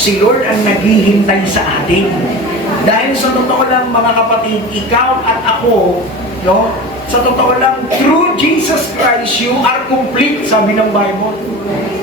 si Lord ang naghihintay sa atin. Dahil sa totoo lang mga kapatid, ikaw at ako, no? Sa totoo lang, through Jesus Christ, you are complete, sabi ng Bible.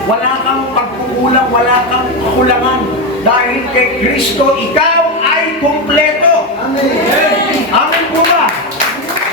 Wala kang pagkukulang, wala kang kakulangan. Dahil kay Kristo, ikaw ay kumpleto. Amen. Amen po ba?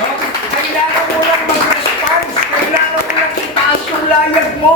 No? Kailangan mo lang mag-response, kailangan mo lang itaas yung layag mo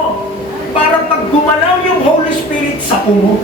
para pag gumalaw yung Holy Spirit sa pumo.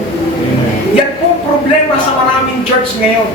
Yan po problema sa maraming church ngayon.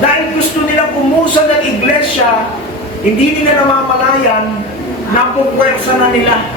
Dahil gusto nilang umuso ng iglesia, hindi nila namamalayan, napupwersa na nila.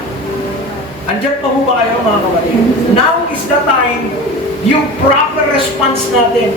Andiyan pa po ba kayo mga kapatid? Now is the time, yung proper response natin.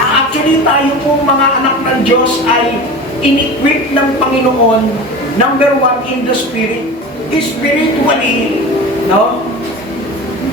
Actually, tayo po mga anak ng Diyos ay in-equip ng Panginoon, number one, in the Spirit. Spiritually, no?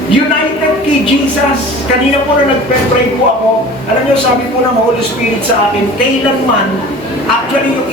United kay Jesus. Kanina po na nagpe-pray po ako, alam niyo, sabi po ng Holy Spirit sa akin, kailanman, actually yung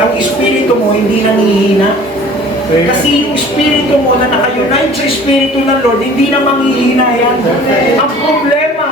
ang Espiritu mo hindi nanghihina. Kasi yung Espiritu mo na naka-unite sa Espiritu ng Lord, hindi na manghihina yan. Ang problema,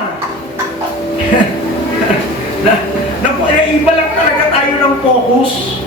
iba lang talaga tayo ng focus.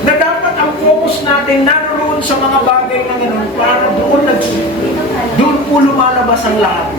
Na dapat ang focus natin naroon sa mga bagay na gano'n para doon po lumalabas ang lahat.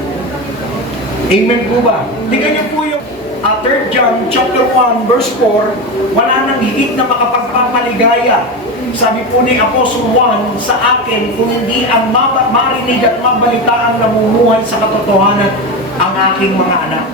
Amen po ba? Tingnan niyo po yung 3 John chapter 1 verse 4, wala nang higit na makapagpapaligaya. Sabi po ni Apostle Juan sa akin, kung hindi ang marinig at mabalitaan na namumuhay sa katotohanan ang aking mga anak.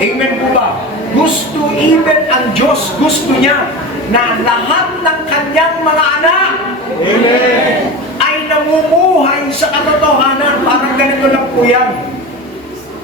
Amen po ba? Gusto, even ang Diyos, gusto niya na lahat ng kanyang mga anak ay namumuhay sa katotohanan. Parang ganito lang po yan.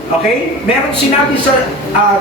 Okay? Meron sinabi sa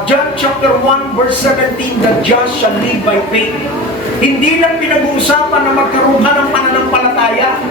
John chapter 1 verse 17, the just shall live by faith. Hindi lang pinag-uusapan na magkaroon ka ng pananampalataya.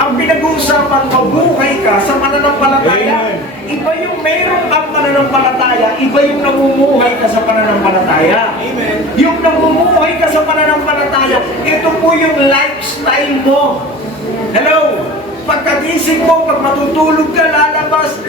Ang pinag-uusapan, mabuhay ka sa pananampalataya. Iba yung meron kang pananampalataya, iba yung namumuhay ka sa pananampalataya. Amen. Yung namumuhay ka sa pananampalataya, ito po yung lifestyle mo. Hello? Pagkagising mo, pag matutulog ka, lalabas.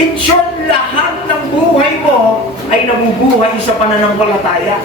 In short, lahat ng buhay mo ay nabubuhay sa pananampalataya.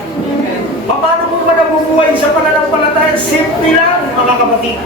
Paano mo ba nabubuhay sa pananampalataya? Simple lang, mga kapatid.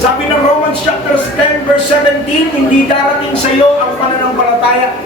Sabi ng Romans chapter 10 verse 17, hindi darating sa iyo ang pananampalataya,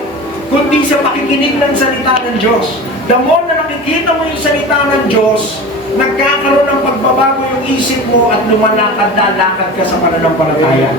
kundi sa pakikinig ng salita ng Diyos. The more na nakikita mo yung salita ng Diyos, nagkakaroon ng pagbabago yung isip mo at lumalakad-lalakad ka sa pananampalataya.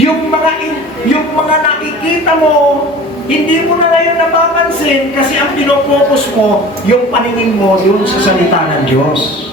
Yung mga nakikita mo, hindi mo na ngayon napapansin kasi ang pinopokus mo, yung paningin mo yun sa salita ng Diyos.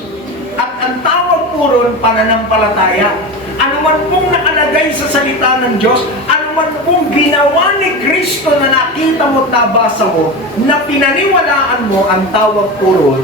At ang tawag po ron, pananampalataya. Ano man pong nakalagay sa salita ng Diyos, ano man pong ginawa ni Kristo na nakita mo at nabasa mo, na pinaniwalaan mo, ang tawag po ron,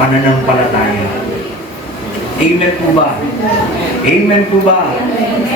pananampalataya. Amen po ba? Amen po ba?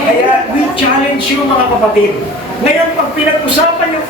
Kaya we challenge you mga kapatid. Ngayon, pag pinag-usapan yung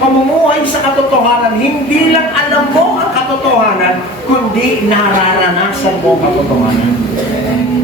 pamumuhay sa katotohanan, hindi lang alam mo ang katotohanan, kundi nararanasan mo ang katotohanan.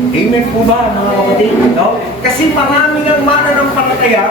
Amen po ba, mga kapatid? No? Kasi maraming ang mananampalataya,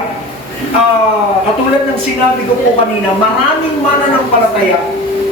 katulad ng sinabi ko po kanina, maraming mananampalataya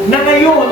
na ngayon,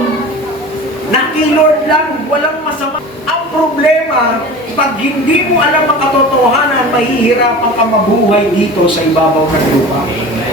naki-Lord lang, walang masama. Ang problema, pag hindi mo alam ang katotohanan, mahihirapan ka mabuhay dito sa ibabaw ng lupa.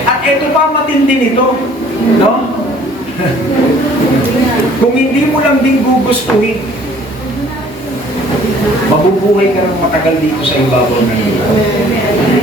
At ito pa matindi nito, no? Kung hindi mo lang din gugustuhin, mabubuhay ka ng matagal dito sa ibabaw ng lupa.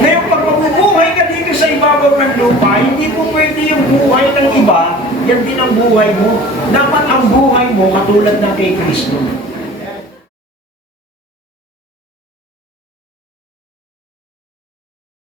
Ngayon, pag mabubuhay ka dito sa ibabaw ng lupa, hindi po pwede yung buhay ng iba, yan din ang buhay mo. Dapat ang buhay mo katulad ng kay Kristo.